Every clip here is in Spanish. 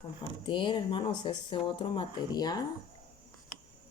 Compartir, hermanos, este otro material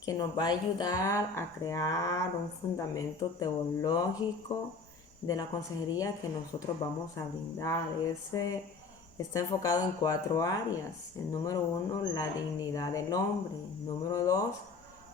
que nos va a ayudar a crear un fundamento teológico de la consejería que nosotros vamos a brindar. Ese está enfocado en 4 áreas. El número 1, la dignidad del hombre. Número 2,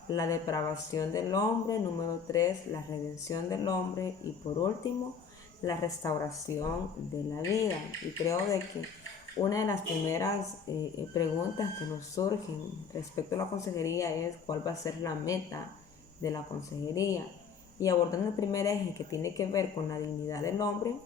la depravación del hombre. Número 3, la redención del hombre. Y por último, la restauración de la vida. Y creo de que una de las primeras preguntas que nos surgen respecto a la consejería es cuál va a ser la meta de la consejería. Y abordando el primer eje que tiene que ver con la dignidad del hombre,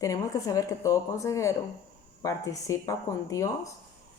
tenemos que saber que todo consejero participa con Dios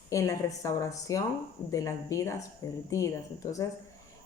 en la restauración de las vidas perdidas. Entonces,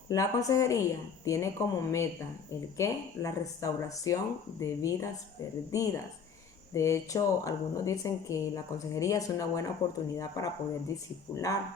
la consejería tiene como meta ¿el qué? La restauración de vidas perdidas. De hecho, algunos dicen que la consejería es una buena oportunidad para poder discipular.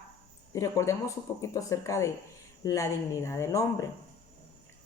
Y recordemos un poquito acerca de la dignidad del hombre.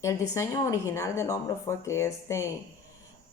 El diseño original del hombre fue que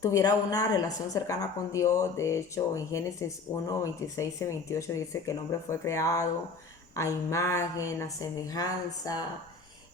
tuviera una relación cercana con Dios. De hecho, en Génesis 1, 26 y 28 dice que el hombre fue creado a imagen, a semejanza,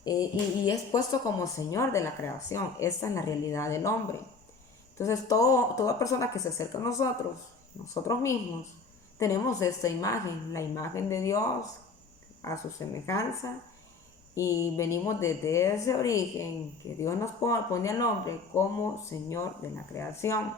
y es puesto como Señor de la creación. Esta es la realidad del hombre. Entonces, toda persona que se acerca a nosotros mismos, tenemos esta imagen, la imagen de Dios a su semejanza, y venimos desde ese origen que Dios nos pone al hombre como Señor de la creación.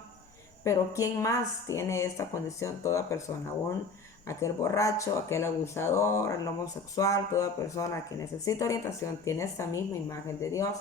Pero ¿quién más tiene esta condición? Toda persona, aún aquel borracho, aquel abusador, el homosexual, toda persona que necesita orientación tiene esta misma imagen de Dios.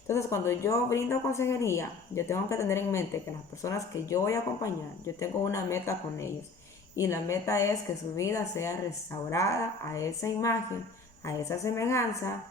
Entonces, cuando yo brindo consejería, yo tengo que tener en mente que las personas que yo voy a acompañar, yo tengo una meta con ellos. Y la meta es que su vida sea restaurada a esa imagen, a esa semejanza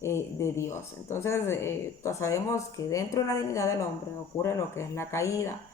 de Dios. Entonces, pues sabemos que dentro de la dignidad del hombre ocurre lo que es la caída,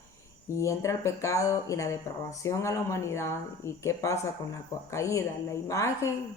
y entra el pecado y la depravación a la humanidad. ¿Y qué pasa con la caída? La imagen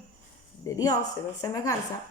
de Dios, de semejanza,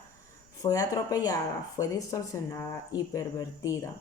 fue atropellada, fue distorsionada y pervertida.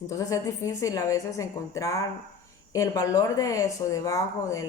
Entonces es difícil a veces encontrar el valor de eso debajo de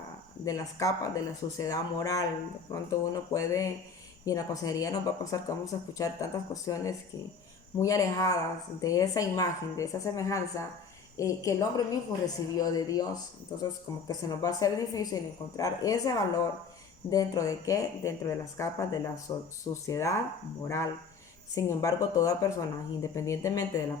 las capas de la sociedad moral. De pronto uno puede, y en la consejería nos va a pasar que vamos a escuchar tantas cuestiones que muy alejadas de esa imagen, de esa semejanza que el hombre mismo recibió de Dios. Entonces como que se nos va a hacer difícil encontrar ese valor dentro de qué, dentro de las capas de la sociedad moral. Sin embargo, toda persona, independientemente de la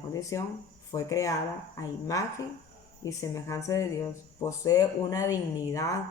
condición, fue creada a imagen y semejanza de Dios, posee una dignidad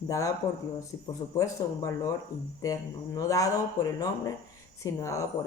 dada por Dios y por supuesto un valor interno, no dado por el hombre, sino dado por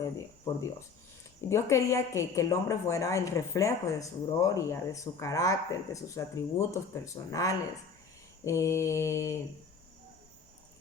Dios. Y Dios quería que el hombre fuera el reflejo de su gloria, de su carácter, de sus atributos personales.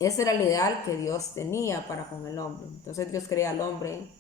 Ese era el ideal que Dios tenía para con el hombre. Entonces Dios crea al hombre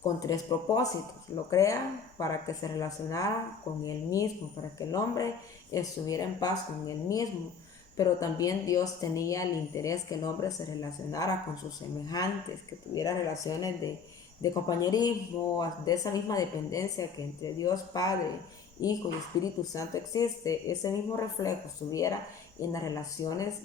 con 3 propósitos. Lo crea para que se relacionara con él mismo, para que el hombre estuviera en paz con él mismo. Pero también Dios tenía el interés que el hombre se relacionara con sus semejantes, que tuviera relaciones de compañerismo, de esa misma dependencia que entre Dios Padre, Hijo y Espíritu Santo existe. Ese mismo reflejo estuviera en las relaciones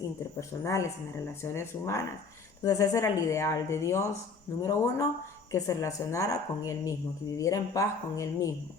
interpersonales, en las relaciones humanas. Entonces ese era el ideal de Dios. Número 1, que se relacionara con Él mismo, que viviera en paz con Él mismo.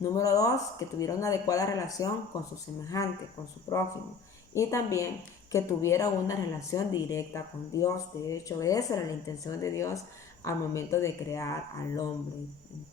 Número 2, que tuviera una adecuada relación con su semejante, con su prójimo. Y también que tuviera una relación directa con Dios. De hecho, esa era la intención de Dios al momento de crear al hombre.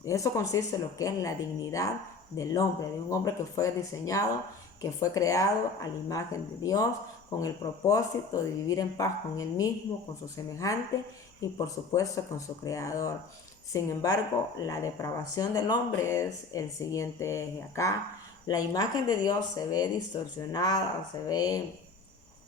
Eso consiste en lo que es la dignidad del hombre, de un hombre que fue diseñado, que fue creado a la imagen de Dios, con el propósito de vivir en paz con Él mismo, con su semejante y por supuesto con su creador. Sin embargo, la depravación del hombre es el siguiente eje. Acá la imagen de Dios se ve distorsionada, se ve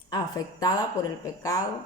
afectada por el pecado,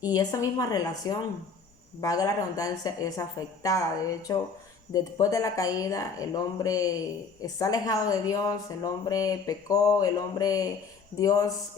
y esa misma relación, valga la redundancia, es afectada. De hecho, después de la caída, el hombre está alejado de Dios, el hombre pecó, Dios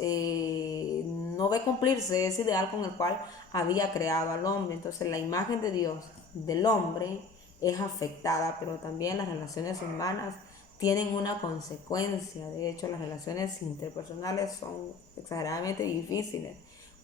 no ve cumplirse ese ideal con el cual había creado al hombre. Entonces la imagen de Dios del hombre es afectada, pero también las relaciones humanas tienen una consecuencia. De hecho, las relaciones interpersonales son exageradamente difíciles.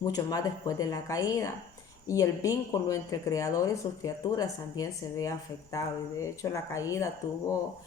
mucho más después de la caída. Y el vínculo entre el Creador y sus criaturas también se ve afectado. Y de hecho la caída tuvo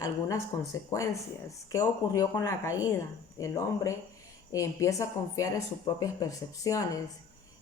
algunas consecuencias. ¿Qué ocurrió con la caída? El hombre empieza a confiar en sus propias percepciones.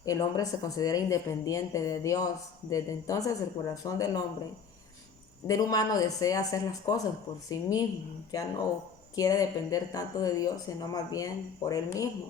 El hombre se considera independiente de Dios. Desde entonces el corazón del humano desea hacer las cosas por sí mismo. Ya no quiere depender tanto de Dios, sino más bien por él mismo.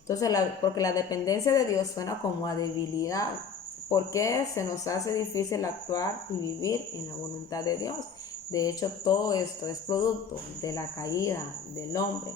Entonces, porque la dependencia de Dios suena como a debilidad. ¿Por qué se nos hace difícil actuar y vivir en la voluntad de Dios? De hecho, todo esto es producto de la caída del hombre.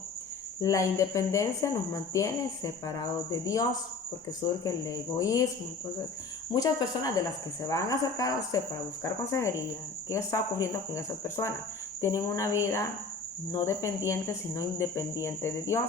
La independencia nos mantiene separados de Dios porque surge el egoísmo. Entonces, muchas personas de las que se van a acercar a usted para buscar consejería, ¿qué está ocurriendo con esas personas? Tienen una vida no dependiente, sino independiente de Dios.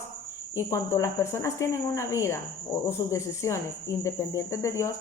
Y cuando las personas tienen una vida o sus decisiones independientes de Dios,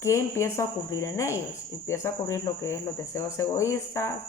¿qué empieza a ocurrir en ellos? Empieza a ocurrir lo que es los deseos egoístas,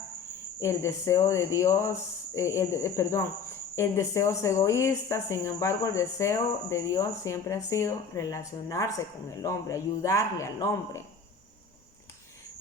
el deseo de Dios, el deseo es egoísta. Sin embargo, el deseo de Dios siempre ha sido relacionarse con el hombre, ayudarle al hombre.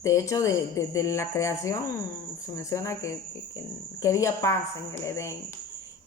De hecho, de la creación se menciona que había paz en el Edén.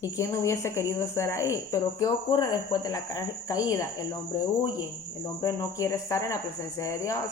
¿Y quién hubiese querido estar ahí? Pero ¿qué ocurre después de la caída? El hombre huye, el hombre no quiere estar en la presencia de Dios,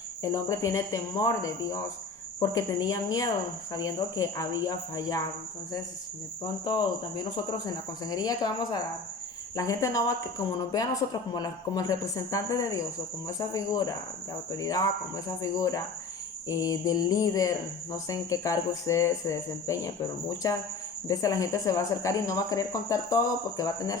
el hombre tiene temor de Dios, porque tenía miedo sabiendo que había fallado. Entonces, de pronto, también nosotros en la consejería que vamos a dar, la gente no va, como nos ve a nosotros como el representante de Dios, o como esa figura de autoridad, como esa figura del líder, no sé en qué cargo usted se desempeña, pero muchas veces la gente se va a acercar y no va a querer contar todo porque va a tener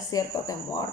cierto temor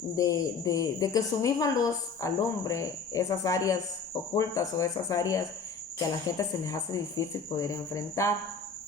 de que su misma luz alumbre esas áreas ocultas o esas áreas que a la gente se les hace difícil poder enfrentar.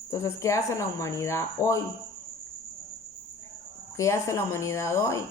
Entonces, ¿qué hace la humanidad hoy? ¿Qué hace la humanidad hoy?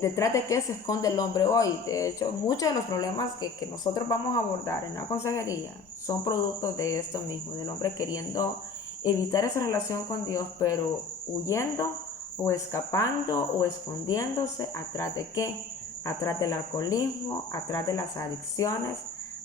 Detrás de qué se esconde el hombre hoy. De hecho, muchos de los problemas que nosotros vamos a abordar en la consejería son productos de esto mismo, del hombre queriendo evitar esa relación con Dios, pero huyendo o escapando o escondiéndose atrás de qué, atrás del alcoholismo, atrás de las adicciones,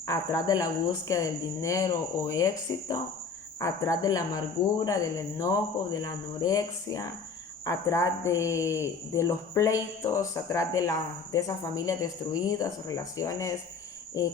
atrás de la búsqueda del dinero o éxito, atrás de la amargura, del enojo, de la anorexia, atrás de los pleitos, atrás de esas familias destruidas, relaciones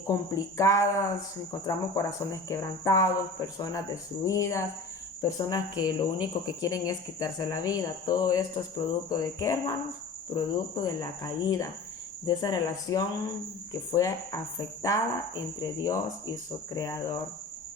complicadas. Encontramos corazones quebrantados, personas destruidas, personas que lo único que quieren es quitarse la vida. Todo esto es producto de ¿qué, hermanos? Producto de la caída, de esa relación que fue afectada entre Dios y su creador.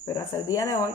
Pero hasta el día de hoy,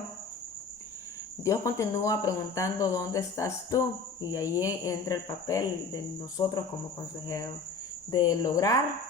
Dios continúa preguntando ¿dónde estás tú? Y ahí entra el papel de nosotros como consejeros, de lograr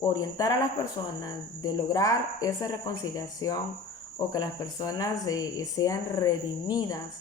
orientar a las personas, de lograr esa reconciliación o que las personas sean redimidas,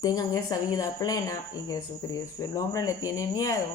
tengan esa vida plena en Jesucristo. El hombre le tiene miedo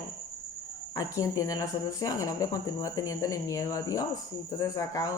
a quien tiene la solución. El hombre continúa teniéndole miedo a Dios. Entonces acá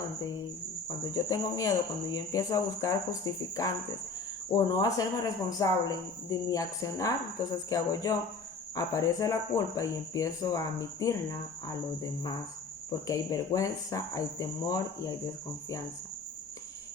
cuando yo tengo miedo, cuando yo empiezo a buscar justificantes o no hacerme responsable de mi accionar, entonces ¿qué hago yo? Aparece la culpa y empiezo a admitirla a los demás, porque hay vergüenza, hay temor y hay desconfianza.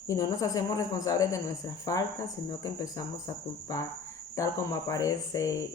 Y no nos hacemos responsables de nuestras faltas, sino que empezamos a culpar, tal como aparece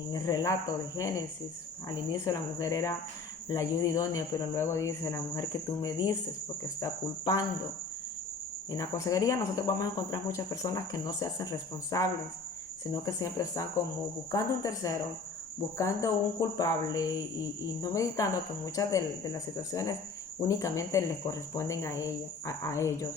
en el relato de Génesis. Al inicio la mujer era la ayuda idónea, pero luego dice la mujer que tú me dices, porque está culpando. En la consejería nosotros vamos a encontrar muchas personas que no se hacen responsables, sino que siempre están como buscando un tercero, buscando un culpable y no meditando que muchas de las situaciones únicamente les corresponden a ellos.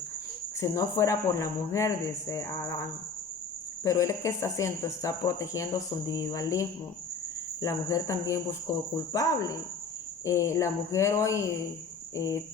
Si no fuera por la mujer, dice Adán, pero él que está haciendo, está protegiendo su individualismo. La mujer también buscó culpable. La mujer hoy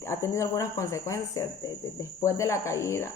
ha tenido algunas consecuencias después de la caída.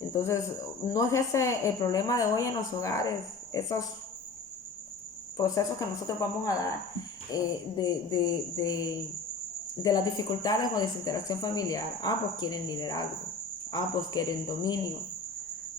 Entonces, no es ese el problema de hoy en los hogares, esos procesos que nosotros vamos a dar de las dificultades o desintegración familiar. Ambos quieren liderazgo, ambos quieren dominio.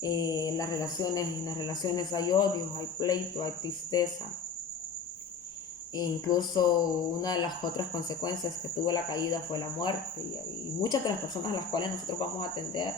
En las relaciones hay odio, hay pleito, hay tristeza. E incluso una de las otras consecuencias que tuvo la caída fue la muerte. Y muchas de las personas a las cuales nosotros vamos a atender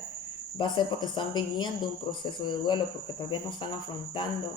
va a ser porque están viviendo un proceso de duelo, porque tal vez no están afrontando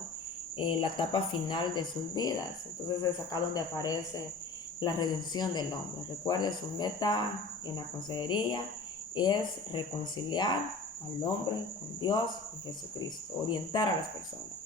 la etapa final de sus vidas. Entonces es acá donde aparece la redención del hombre. Recuerde, su meta en la consejería es reconciliar al hombre con Dios, con Jesucristo, orientar a las personas.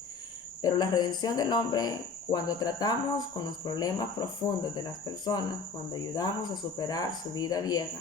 Pero la redención del hombre, cuando tratamos con los problemas profundos de las personas, cuando ayudamos a superar su vida vieja,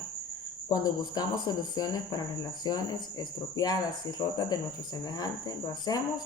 cuando buscamos soluciones para las relaciones estropeadas y rotas de nuestros semejantes, lo hacemos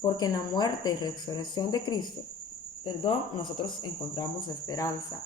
porque en la muerte y resurrección de Cristo, nosotros encontramos esperanza.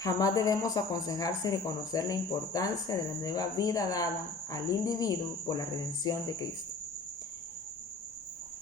Jamás debemos aconsejarse y reconocer la importancia de la nueva vida dada al individuo por la redención de Cristo.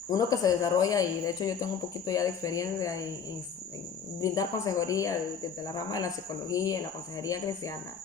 Uno que se desarrolla, y de hecho yo tengo un poquito ya de experiencia en brindar consejería desde la rama de la psicología y la consejería cristiana,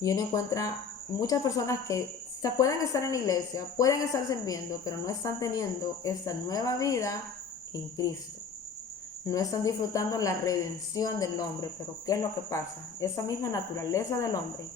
y uno encuentra muchas personas que pueden estar en la iglesia, pueden estar sirviendo, pero no están teniendo esta nueva vida en Cristo. No están disfrutando la redención del hombre. Pero ¿qué es lo que pasa? Esa misma naturaleza del hombre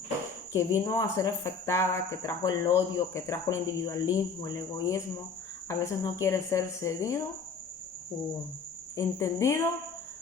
que vino a ser afectada, que trajo el odio, que trajo el individualismo, el egoísmo, a veces no quiere ser cedido o entendido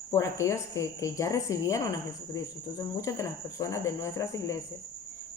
por aquellos que ya recibieron a Jesucristo. Entonces muchas de las personas de nuestras iglesias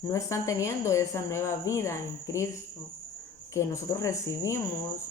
no están teniendo esa nueva vida en Cristo que nosotros recibimos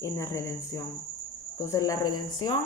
en la redención. Entonces la redención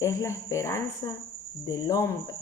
es la esperanza del hombre.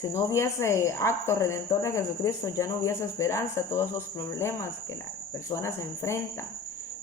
Si no hubiese acto redentor de Jesucristo, ya no hubiese esperanza a todos esos problemas que las personas se enfrentan.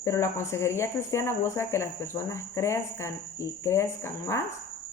Pero la consejería cristiana busca que las personas crezcan y crezcan más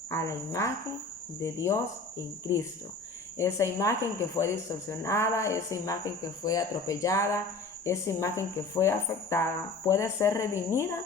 a la imagen de Dios en Cristo. Esa imagen que fue distorsionada, esa imagen que fue atropellada, esa imagen que fue afectada, puede ser redimida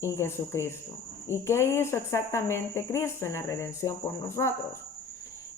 en Jesucristo. ¿Y qué hizo exactamente Cristo en la redención por nosotros?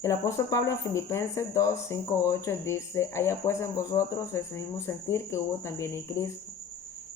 El apóstol Pablo en Filipenses 2, 5, 8 dice: haya pues en vosotros ese mismo sentir que hubo también en Cristo,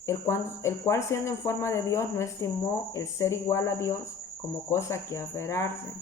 el cual siendo en forma de Dios no estimó el ser igual a Dios como cosa que aferrarse,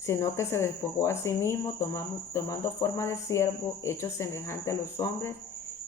sino que se despojó a sí mismo, tomando forma de siervo, hecho semejante a los hombres,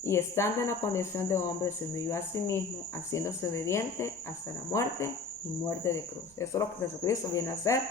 y estando en la condición de hombre, se humilló a sí mismo, haciéndose obediente hasta la muerte y muerte de cruz. Eso es lo que Jesucristo viene a hacer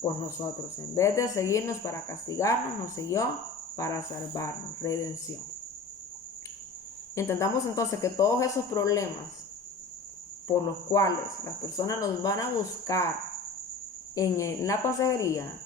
por nosotros. En vez de seguirnos para castigarnos, nos siguió para salvarnos. Redención. Entendamos entonces que todos esos problemas por los cuales las personas nos van a buscar en la consejería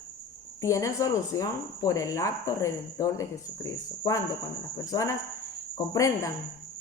tienen solución por el acto redentor de Jesucristo. Cuando las personas comprendan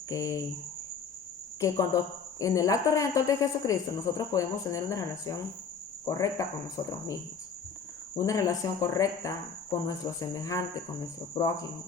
que cuando en el acto redentor de Jesucristo nosotros podemos tener una relación correcta con nosotros mismos, una relación correcta con nuestro semejante, con nuestro prójimo,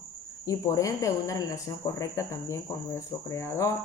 y por ende una relación correcta también con nuestro Creador.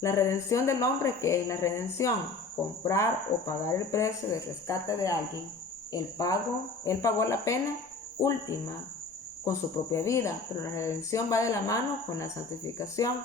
La redención del hombre, ¿qué es la redención? Comprar o pagar el precio de rescate de alguien. Él pagó la pena última con su propia vida, pero la redención va de la mano con la santificación.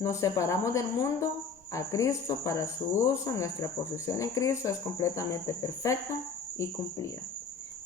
Nos separamos del mundo a Cristo para su uso. Nuestra posición en Cristo es completamente perfecta y cumplida.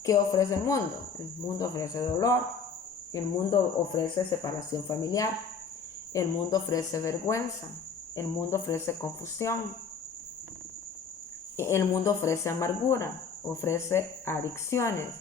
¿Qué ofrece el mundo? El mundo ofrece dolor, el mundo ofrece separación familiar, el mundo ofrece vergüenza, el mundo ofrece confusión, el mundo ofrece amargura, ofrece adicciones.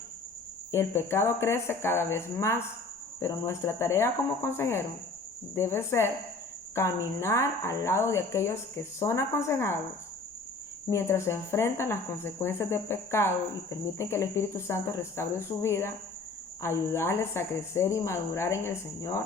El pecado crece cada vez más, pero nuestra tarea como consejeros debe ser caminar al lado de aquellos que son aconsejados mientras se enfrentan las consecuencias del pecado y permiten que el Espíritu Santo restaure su vida, ayudarles a crecer y madurar en el Señor.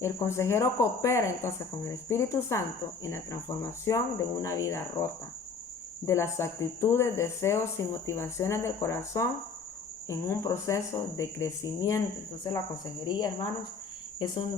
El consejero coopera entonces con el Espíritu Santo en la transformación de una vida rota, de las actitudes, deseos y motivaciones del corazón en un proceso de crecimiento. Entonces la consejería, hermanos,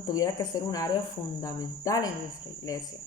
tuviera que ser un área fundamental en nuestra iglesia.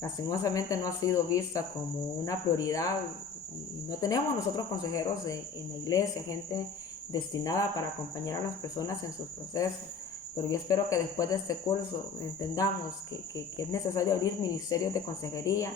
Lastimosamente no ha sido vista como una prioridad y no tenemos nosotros consejeros en la iglesia, gente destinada para acompañar a las personas en sus procesos. Pero yo espero que después de este curso entendamos que es necesario abrir ministerios de consejería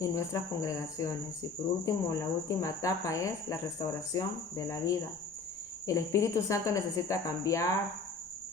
en nuestras congregaciones. Y por último, la última etapa es la restauración de la vida. El Espíritu Santo necesita cambiar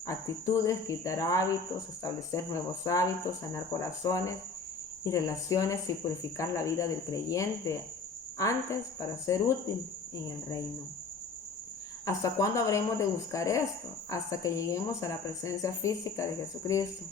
actitudes, quitar hábitos, establecer nuevos hábitos, sanar corazones y relaciones y purificar la vida del creyente antes para ser útil en el reino. ¿Hasta cuándo habremos de buscar esto? Hasta que lleguemos a la presencia física de Jesucristo.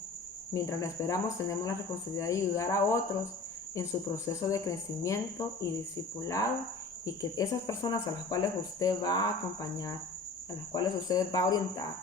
Mientras lo esperamos, tenemos la responsabilidad de ayudar a otros en su proceso de crecimiento y discipulado, y que esas personas a las cuales usted va a acompañar, a las cuales usted va a orientar,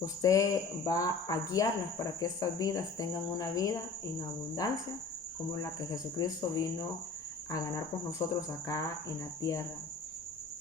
usted va a guiarlas para que estas vidas tengan una vida en abundancia como la que Jesucristo vino a ganar por nosotros acá en la tierra.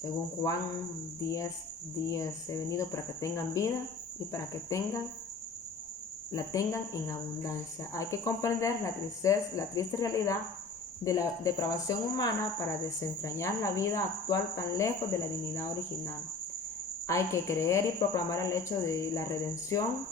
Según Juan 10:10, he venido para que tengan vida y para que la tengan en abundancia. Hay que comprender la triste realidad de la depravación humana para desentrañar la vida actual tan lejos de la dignidad original. Hay que creer y proclamar el hecho de la redención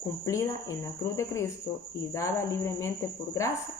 cumplida en la cruz de Cristo y dada libremente por gracia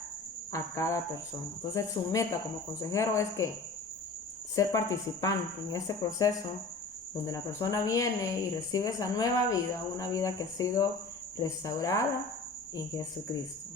a cada persona. Entonces su meta como consejero es que ser participante en este proceso donde la persona viene y recibe esa nueva vida, una vida que ha sido restaurada en Jesucristo.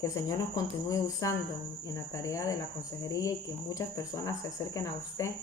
Que el Señor nos continúe usando en la tarea de la consejería y que muchas personas se acerquen a usted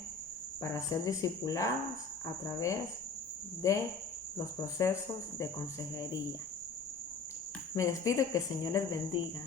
para ser discipuladas a través de los procesos de consejería. Me despido y que el Señor les bendiga.